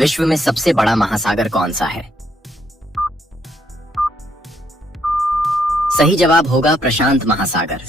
विश्व में सबसे बड़ा महासागर कौन सा है? सही जवाब होगा प्रशांत महासागर।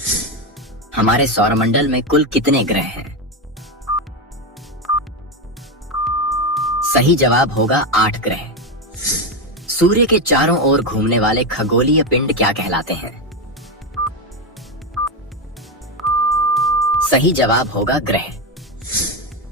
हमारे सौरमंडल में कुल कितने ग्रह हैं? सही जवाब होगा 8 ग्रह। सूर्य के चारों ओर घूमने वाले खगोलीय पिंड क्या कहलाते हैं? सही जवाब होगा ग्रह।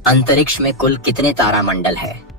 अंतरिक्ष में कुल कितने तारामंडल है?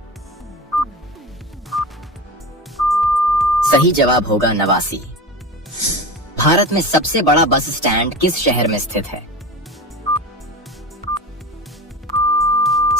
सही जवाब होगा 89। भारत में सबसे बड़ा बस स्टैंड किस शहर में स्थित है?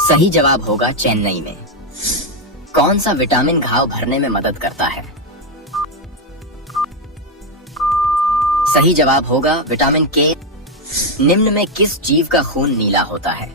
सही जवाब होगा चेन्नई में। कौन सा विटामिन घाव भरने में मदद करता है? सही जवाब होगा विटामिन के। निम्न में किस जीव का खून नीला होता है?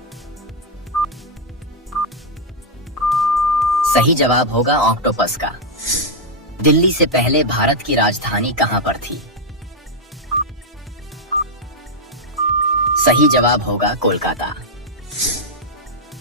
सही जवाब होगा ऑक्टोपस का। दिल्ली से पहले भारत की राजधानी कहां पर थी? सही जवाब होगा कोलकाता।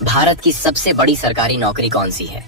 भारत की सबसे बड़ी सरकारी नौकरी कौन सी है?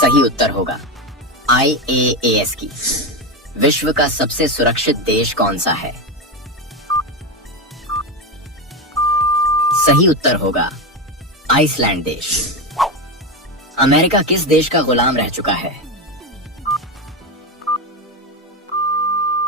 सही उत्तर होगा IAAS की। विश्व का सबसे सुरक्षित देश कौन सा है? सही उत्तर होगा आइसलैंड देश। अमेरिका किस देश का गुलाम रह चुका है?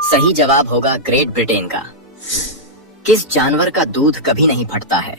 सही जवाब होगा ग्रेट ब्रिटेन का। किस जानवर का दूध कभी नहीं फटता है?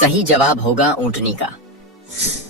सही जवाब होगा ऊंटनी का।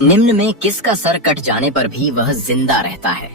निम्न में किसका सर कट जाने पर भी वह जिंदा रहता है?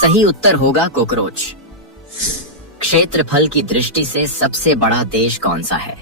सही उत्तर होगा कॉकरोच। क्षेत्रफल की दृष्टि से सबसे बड़ा देश कौन सा है?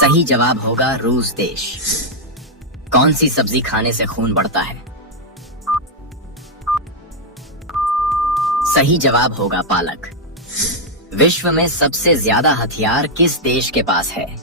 सही जवाब होगा रूस देश। कौन सी सब्जी खाने से खून बढ़ता है? सही जवाब होगा पालक। विश्व में सबसे ज्यादा हथियार किस देश के पास है?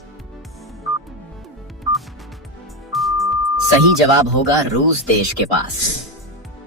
सही जवाब होगा रूस देश के पास।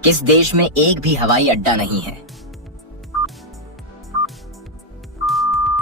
किस देश में एक भी हवाई अड्डा नहीं है?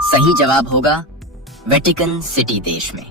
सही जवाब होगा वेटिकन सिटी देश में।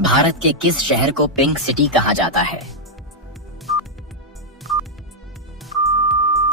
भारत के किस शहर को पिंक सिटी कहा जाता है?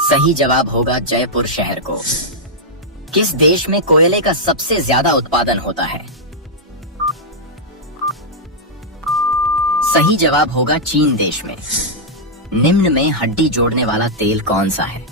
सही जवाब होगा जयपुर शहर को। किस देश में कोयले का सबसे ज्यादा उत्पादन होता है? सही जवाब होगा चीन देश में। निम्न में हड्डी जोड़ने वाला तेल कौन सा है?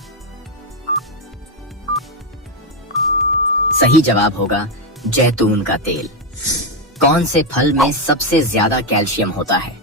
सही जवाब होगा जैतून का तेल। कौन से फल में सबसे ज्यादा कैल्शियम होता है?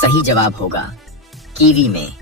सही जवाब होगा कीवी में।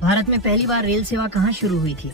भारत में पहली बार रेल सेवा कहां शुरू हुई थी?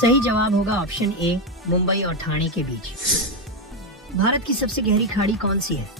सही जवाब होगा ऑप्शन ए, मुंबई और ठाणे के बीच। भारत की सबसे गहरी खाड़ी कौन सी है?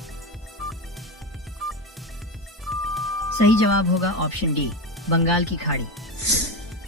सही जवाब होगा ऑप्शन डी, बंगाल की खाड़ी।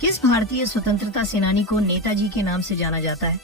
किस भारतीय स्वतंत्रता सेनानी को नेताजी के नाम से जाना जाता है?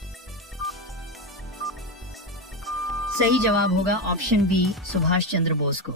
सही जवाब होगा ऑप्शन बी, सुभाष चंद्र बोस को।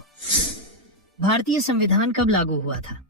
भारतीय संविधान कब लागू हुआ था?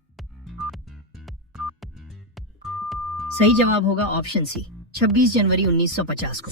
सही जवाब होगा ऑप्शन सी, 26 जनवरी 1950 को।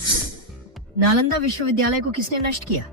नालंदा विश्वविद्यालय को किसने नष्ट किया?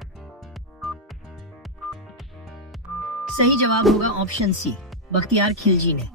सही जवाब होगा ऑप्शन सी, बख्तियार खिलजी ने।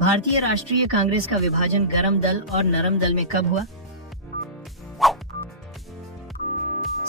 भारतीय राष्ट्रीय कांग्रेस का विभाजन गरम दल और नरम दल में कब हुआ?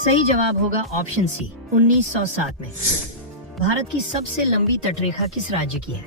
सही जवाब होगा ऑप्शन सी, 1907 में। भारत की सबसे लंबी तटरेखा किस राज्य की है?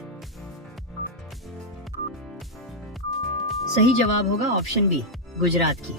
सही जवाब होगा ऑप्शन बी, गुजरात की।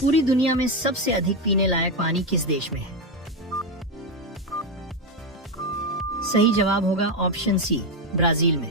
पूरी दुनिया में सबसे अधिक पीने लायक पानी किस देश में है? सही जवाब होगा ऑप्शन सी, ब्राजील में।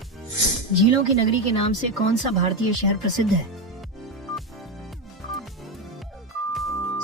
झीलों की नगरी के नाम से कौन सा भारतीय शहर प्रसिद्ध है?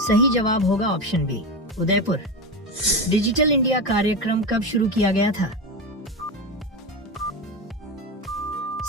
सही जवाब होगा option B, Udaipur. Digital India कार्यक्रम कब शुरू किया गया था?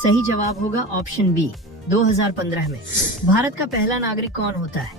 सही जवाब होगा ऑप्शन बी, 2015 में। भारत का पहला नागरिक कौन होता है?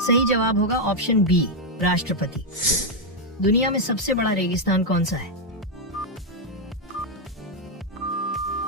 सही जवाब होगा ऑप्शन बी, राष्ट्रपति। दुनिया में सबसे बड़ा रेगिस्तान कौन सा है?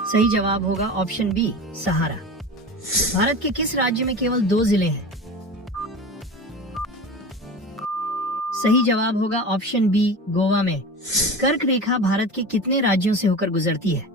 सही जवाब होगा ऑप्शन बी, सहारा। भारत के किस राज्य में केवल 2 जिले हैं? सही जवाब होगा ऑप्शन बी, गोवा में। कर्क रेखा भारत के कितने राज्यों से होकर गुजरती है?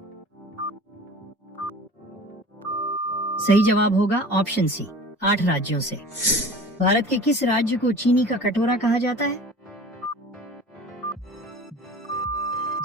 सही जवाब होगा ऑप्शन सी, 8 राज्यों से। भारत के किस राज्य को चीनी का कटोरा कहा जाता है?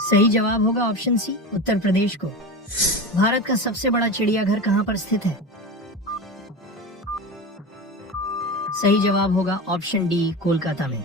सही जवाब होगा ऑप्शन सी, उत्तर प्रदेश को। भारत का सबसे बड़ा चिड़ियाघर कहां पर स्थित है? सही जवाब होगा ऑप्शन डी, कोलकाता में।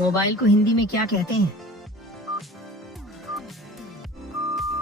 मोबाइल को हिंदी में क्या कहते हैं?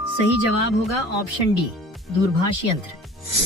सही जवाब होगा ऑप्शन डी, दूरभाष यंत्र।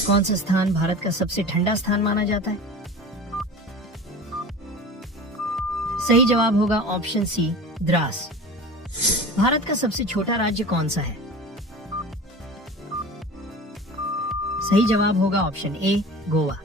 कौन सा स्थान भारत का सबसे ठंडा स्थान माना जाता है? सही जवाब होगा ऑप्शन सी, द्रास। भारत का सबसे छोटा राज्य कौन सा है? सही जवाब होगा ऑप्शन ए, गोवा।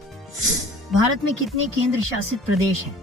भारत में कितने केंद्र शासित प्रदेश हैं?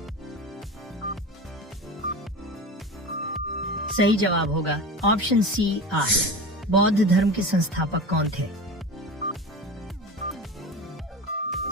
सही जवाब होगा ऑप्शन सी, 8। बौद्ध धर्म के संस्थापक कौन थे?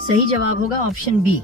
सही जवाब होगा ऑप्शन बी,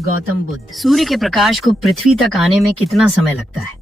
गौतम बुद्ध। सूर्य के प्रकाश को पृथ्वी तक आने में कितना समय लगता है?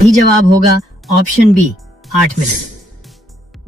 सही जवाब होगा ऑप्शन बी, 8 मिनट।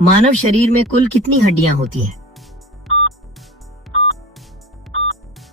मानव शरीर में कुल कितनी हड्डियां होती हैं?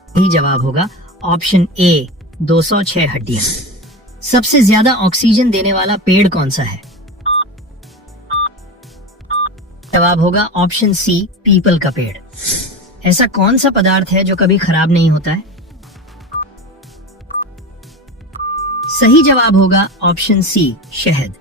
सही जवाब होगा ऑप्शन ए, 206 हड्डियां। सबसे ज्यादा ऑक्सीजन देने वाला पेड़ कौन सा है? जवाब होगा ऑप्शन सी, पीपल का पेड़। ऐसा कौन सा पदार्थ है जो कभी खराब नहीं होता है? सही जवाब होगा ऑप्शन सी, शहद।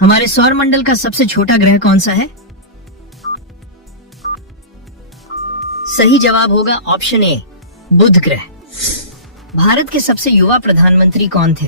हमारे सौर मंडल का सबसे छोटा ग्रह कौन सा है? सही जवाब होगा ऑप्शन ए, बुध ग्रह। भारत के सबसे युवा प्रधानमंत्री कौन थे?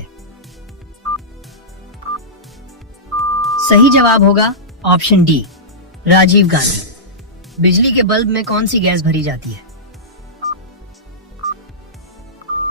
सही जवाब होगा ऑप्शन डी, राजीव गांधी। बिजली के बल्ब में कौन सी गैस भरी जाती है?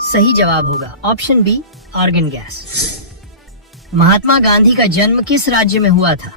सही जवाब होगा option B, argon gas. Mahatma Gandhi का जन्म किस राज्य में हुआ था?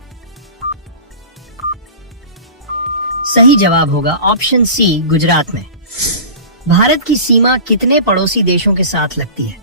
सही जवाब होगा ऑप्शन सी, गुजरात में। भारत की सीमा कितने पड़ोसी देशों के साथ लगती है?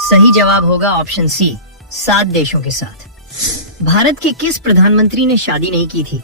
सही जवाब होगा ऑप्शन सी, 7 देशों के साथ। भारत के किस प्रधानमंत्री ने शादी नहीं की थी?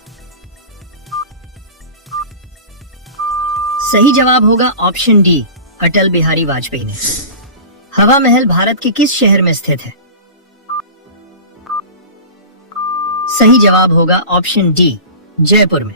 सही जवाब होगा ऑप्शन डी, अटल बिहारी वाजपेयी ने। हवा महल भारत के किस शहर में स्थित है? सही जवाब होगा ऑप्शन डी, जयपुर में।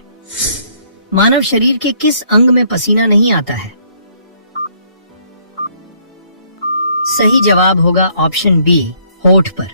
मानव शरीर के किस अंग में पसीना नहीं आता है? सही जवाब होगा ऑप्शन बी, होठ पर।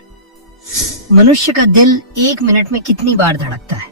मनुष्य का दिल 1 मिनट में कितनी बार धड़कता है?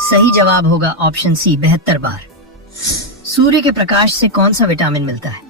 सही जवाब होगा ऑप्शन सी, 72 बार। सूर्य के प्रकाश से कौन सा विटामिन मिलता है?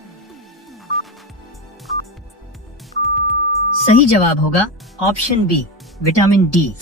सही जवाब होगा ऑप्शन बी, विटामिन डी।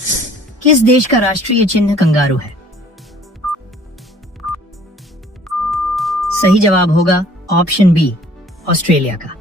किस देश का राष्ट्रीय चिन्ह कंगारू है? सही जवाब होगा ऑप्शन बी, ऑस्ट्रेलिया का।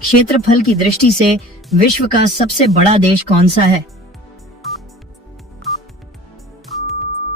क्षेत्रफल की दृष्टि से विश्व का सबसे बड़ा देश कौन सा है?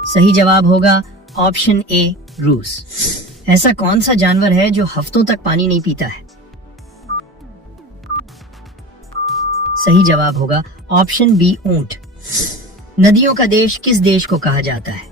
सही जवाब होगा ऑप्शन ए, रूस। ऐसा कौन सा जानवर है जो हफ्तों तक पानी नहीं पीता है? सही जवाब होगा ऑप्शन बी, ऊंट। नदियों का देश किस देश को कहा जाता है?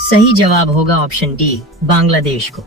सही जवाब होगा ऑप्शन डी, बांग्लादेश को।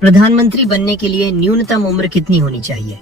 प्रधानमंत्री बनने के लिए न्यूनतम उम्र कितनी होनी चाहिए?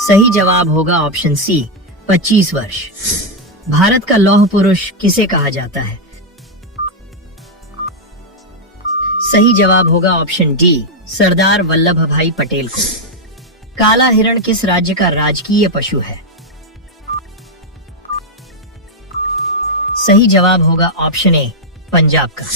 सही जवाब होगा ऑप्शन सी, 25 वर्ष। भारत का लौह पुरुष किसे कहा जाता है? सही जवाब होगा ऑप्शन डी, सरदार वल्लभ भाई पटेल को। काला हिरण किस राज्य का राजकीय पशु है? सही जवाब होगा ऑप्शन ए, पंजाब का।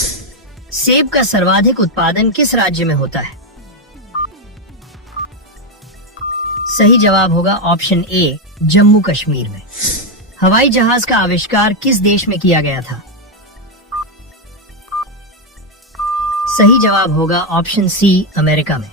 सेब का सर्वाधिक उत्पादन किस राज्य में होता है? सही जवाब होगा ऑप्शन ए, जम्मू कश्मीर में। हवाई जहाज का आविष्कार किस देश में किया गया था? सही जवाब होगा ऑप्शन सी, अमेरिका में।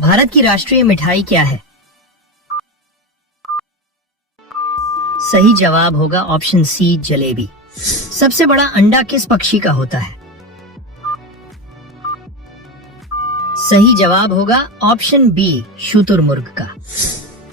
भारत की राष्ट्रीय मिठाई क्या है? सही जवाब होगा ऑप्शन सी, जलेबी। सबसे बड़ा अंडा किस पक्षी का होता है? सही जवाब होगा ऑप्शन बी, शुतुरमुर्ग का।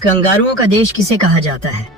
कंगारुओं का देश किसे कहा जाता है?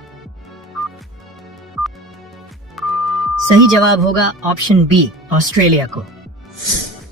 सही जवाब होगा ऑप्शन बी, ऑस्ट्रेलिया को।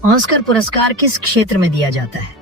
ऑस्कर पुरस्कार किस क्षेत्र में दिया जाता है?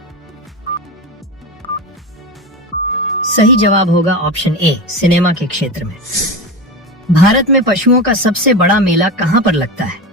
सही जवाब होगा ऑप्शन ए, सिनेमा के क्षेत्र में। भारत में पशुओं का सबसे बड़ा मेला कहां पर लगता है?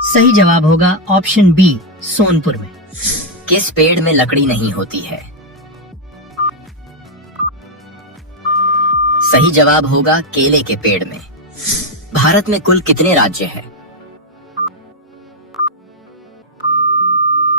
सही जवाब होगा ऑप्शन बी, सोनपुर में। किस पेड़ में लकड़ी नहीं होती है? सही जवाब होगा केले के पेड़ में। भारत में कुल कितने राज्य हैं?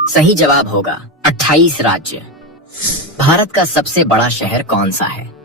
सही जवाब होगा 28 राज्य। भारत का सबसे बड़ा शहर कौन सा है?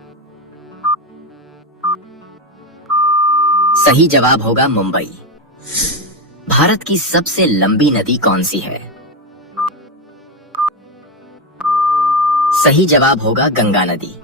सही जवाब होगा मुंबई। भारत की सबसे लंबी नदी कौन सी है? सही जवाब होगा गंगा नदी।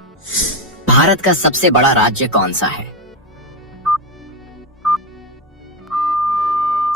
भारत का सबसे बड़ा राज्य कौन सा है?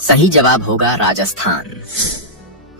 सही जवाब होगा राजस्थान।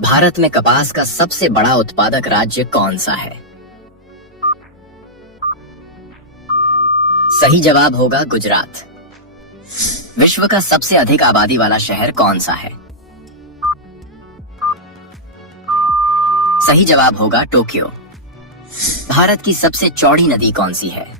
भारत में कपास का सबसे बड़ा उत्पादक राज्य कौन सा है? सही जवाब होगा गुजरात। विश्व का सबसे अधिक आबादी वाला शहर कौन सा है? सही जवाब होगा टोक्यो। भारत की सबसे चौड़ी नदी कौन सी है?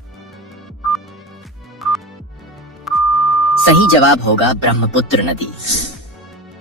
सही जवाब होगा ब्रह्मपुत्र नदी।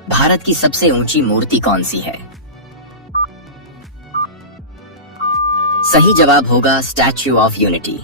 भारत की सबसे ऊंची मूर्ति कौन सी है? सही जवाब होगा स्टैच्यू ऑफ यूनिटी।